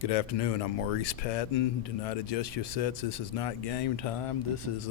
Good afternoon. I'm Maurice Patton. Do not adjust your sets. This is not game time. This is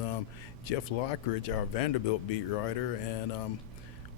Jeff Lockridge, our Vanderbilt beat writer, and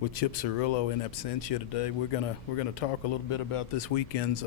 with Chip Cirillo in absentia today, we're gonna talk a little bit about this weekend's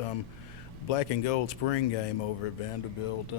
black and gold spring game over at Vanderbilt.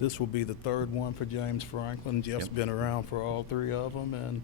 This will be the third one for James Franklin. Jeff's been around for all three of them, and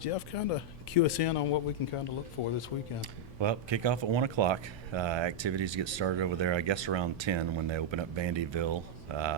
Jeff, kind of cue us in on what we can kind of look for this weekend. Well, kickoff at 1 o'clock. Activities get started over there, I guess, around 10 when they open up Vanderbitl.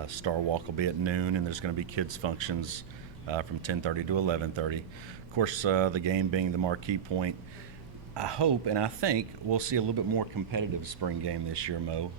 Star Walk will be at noon, and there's going to be kids' functions from 10:30 to 11:30. Of course, the game being the marquee point, I hope and I think we'll see a little bit more competitive spring game this year, Mo.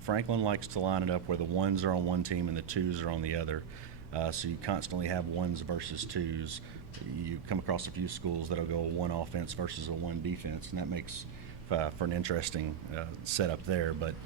Franklin likes to line it up where the ones are on one team and the twos are on the other. So you constantly have ones versus twos. You come across a few schools that'll go one offense versus a one defense, and that makes for an interesting setup there. But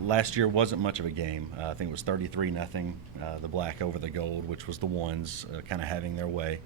last year wasn't much of a game. I think it was 33-0, the black over the gold, which was the ones kind of having their way.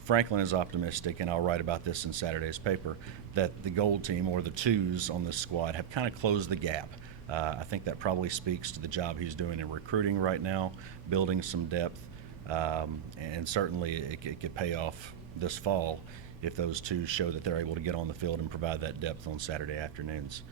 Franklin is optimistic, and I'll write about this in Saturday's paper, that the gold team or the twos on this squad have kind of closed the gap. I think that probably speaks to the job he's doing in recruiting right now, building some depth. And certainly it could pay off this fall if those two show that they're able to get on the field and provide that depth on Saturday afternoons.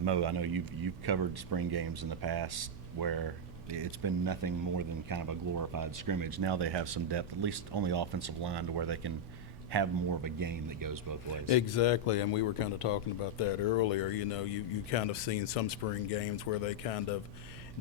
Mo, I know you've covered spring games in the past where it's been nothing more than kind of a glorified scrimmage. Now they have some depth, at least on the offensive line, to where they can have more of a game that goes both ways. Exactly, and we were kind of talking about that earlier. You know, you kind of seen some spring games where they kind of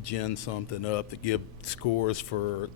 gin something up to give scores for,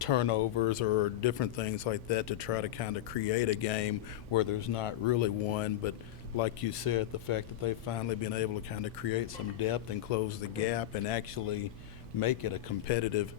turnovers or different things like that to try to kind of create a game where there's not really one. But like you said, the fact that they've finally been able to kind of create some depth and close the gap and actually make it a competitive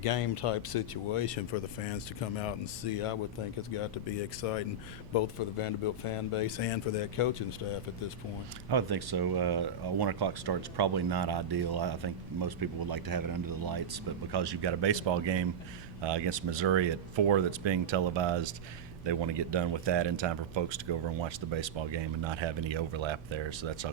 game type situation for the fans to come out and see, I would think it's got to be exciting both for the Vanderbilt fan base and for that coaching staff at this point. I would think so. A 1 o'clock start's probably not ideal. I think most people would like to have it under the lights, but because you've got a baseball game against Missouri at 4 that's being televised, they want to get done with that in time for folks to go over and watch the baseball game and not have any overlap there. So that's how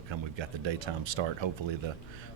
come we've got the daytime start. Hopefully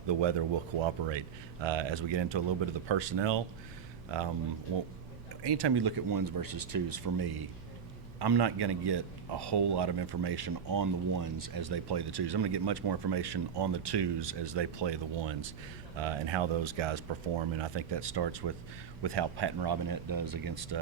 the weather will cooperate. As we get into a little bit of the personnel, well, anytime you look at ones versus twos, for me, I'm not going to get a whole lot of information on the ones as they play the twos. I'm going to get much more information on the twos as they play the ones and how those guys perform. And I think that starts with how Patton Robinette does against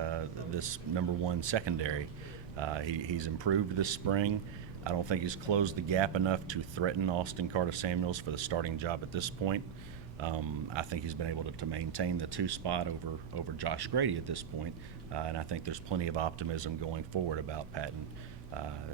this number one secondary. He's improved this spring. I don't think he's closed the gap enough to threaten Austyn Carta-Samuels for the starting job at this point. I think he's been able to maintain the 2 spot over Josh Grady at this point, and I think there's plenty of optimism going forward about Patton.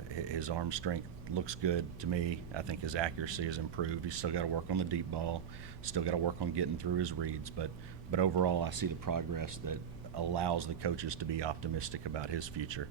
His arm strength looks good to me. I think his accuracy has improved. He's still got to work on the deep ball, still got to work on getting through his reads, but overall I see the progress that allows the coaches to be optimistic about his future.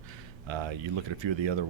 You look at a few of the other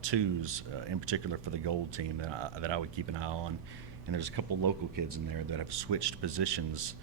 twos, in particular for the gold team that I would keep an eye on. And there's a couple local kids in there that have switched positions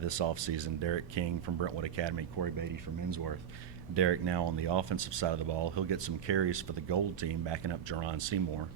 this offseason. Derek King from Brentwood Academy, Corey Beatty from Innsworth. Derek now on the offensive side of the ball. He'll get some carries for the gold team, backing up Jerron Seymour.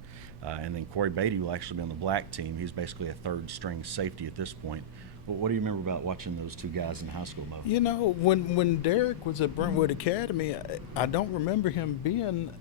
And then Corey Beatty will actually be on the black team. He's basically a third-string safety at this point. But what do you remember about watching those two guys in high school, Mo? You know, when Derek was at Brentwood Academy, I don't remember him being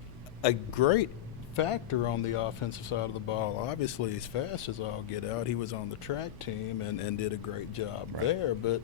a great factor on the offensive side of the ball. Obviously, he's fast as all get out. He was on the track team and did a great job there. But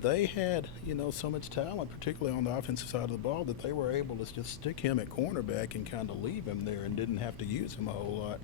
they had, so much talent, particularly on the offensive side of the ball, that they were able to just stick him at cornerback and kind of leave him there and didn't have to use him a whole lot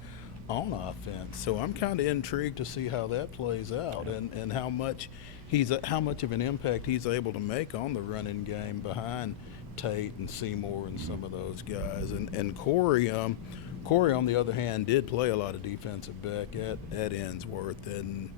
on offense. So I'm kind of intrigued to see how that plays out and how much of an impact he's able to make on the running game behind Tate and Seymour and some of those guys. And Corey, on the other hand, did play a lot of defensive back at Innsworth, and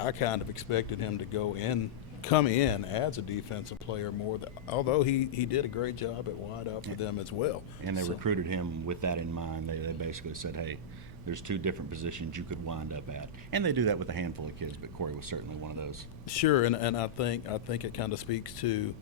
I kind of expected him to come in as a defensive player more. Although he did a great job at wideout for them as well. And they recruited him with that in mind. They basically said, hey, there's 2 different positions you could wind up at. And they do that with a handful of kids, but Corey was certainly one of those. Sure, and I think it kind of speaks to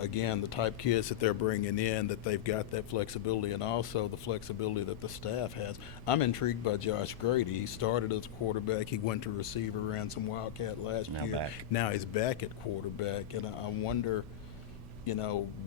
again, the type kids that they're bringing in, that they've got that flexibility, and also the flexibility that the staff has. I'm intrigued by Josh Grady. He started as a quarterback. He went to receiver, ran some Wildcat last Now year. back. Now he's back at quarterback, and I wonder,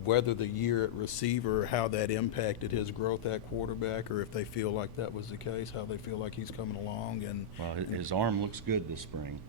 whether the year at receiver, how that impacted his growth at quarterback, or if they feel like that was the case, how they feel like he's coming along. Well, his arm looks good this spring.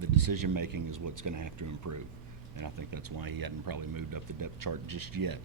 The decision making is what's going to have to improve, and I think that's why he hadn't probably moved up the depth chart just yet.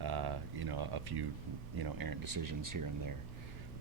A few errant decisions here and there,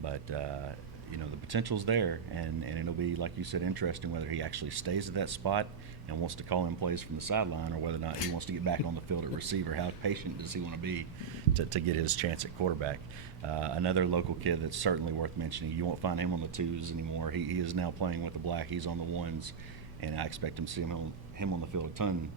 but the potential's there, and it'll be, like you said, interesting whether he actually stays at that spot and wants to call in plays from the sideline, or whether or not he wants to get back on the field at receiver. How patient does he want to be to get his chance at quarterback? Another local kid that's certainly worth mentioning. You won't find him on the twos anymore. He is now playing with the black. He's on the ones, and I expect him to see him on the field a ton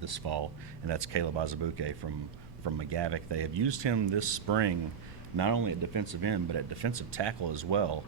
this fall, and that's Caleb Azubuike from McGavick. They have used him this spring not only at defensive end but at defensive tackle as well,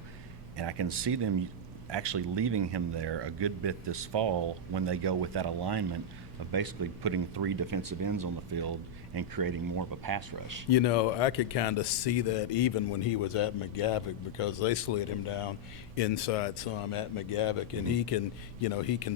and I can see them actually leaving him there a good bit this fall when they go with that alignment of basically putting 3 defensive ends on the field and creating more of a pass rush. I could kind of see that even when he was at McGavick, because they slid him down inside some at McGavick, and he can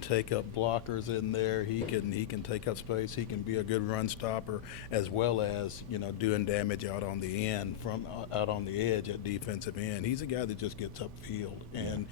take up blockers in there. He can take up space. He can be a good run stopper, as well as doing damage out on the end, from out on the edge at defensive end. He's a guy that just gets upfield, and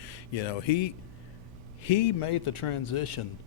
he made the transition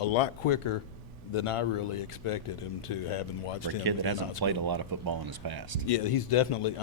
a lot quicker than I really expected him to, having watched him. For a kid that hasn't played a lot of football in his past. Yeah, he's definitely,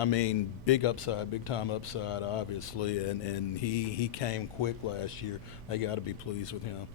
big upside, big time upside, obviously, and he came quick last year. They got to be pleased with him.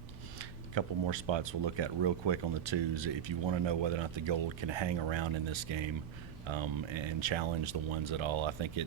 A couple more spots we'll look at real quick on the twos. If you want to know whether or not the Gold can hang around in this game and challenge the ones at all, I think it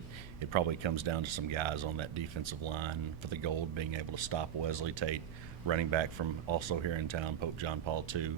probably comes down to some guys on that defensive line for the Gold being able to stop Wesley Tate, running back from also here in town, Pope John Paul II,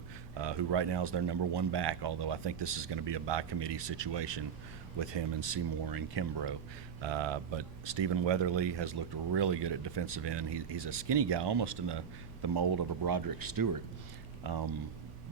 who right now is their number 1 back, although I think this is going to be a by-committee situation with him and Seymour and Kimbrough. But Stephen Weatherly has looked really good at defensive end. He's a skinny guy, almost in the mold of a Broderick Stewart,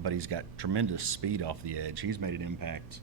but he's got tremendous speed off the edge. He's made an impact,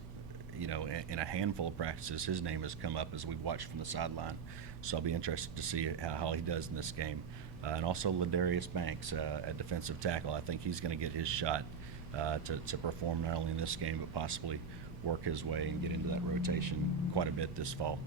in a handful of practices. His name has come up as we've watched from the sideline, so I'll be interested to see how he does in this game. And also Ladarius Banks at defensive tackle. I think he's going to get his shot to perform not only in this game but possibly work his way and get into that rotation quite a bit this fall.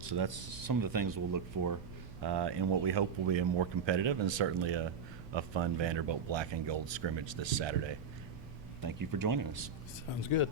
So that's some of the things we'll look for in what we hope will be a more competitive and certainly a fun Vanderbilt black and gold scrimmage this Saturday. Thank you for joining us. Sounds good.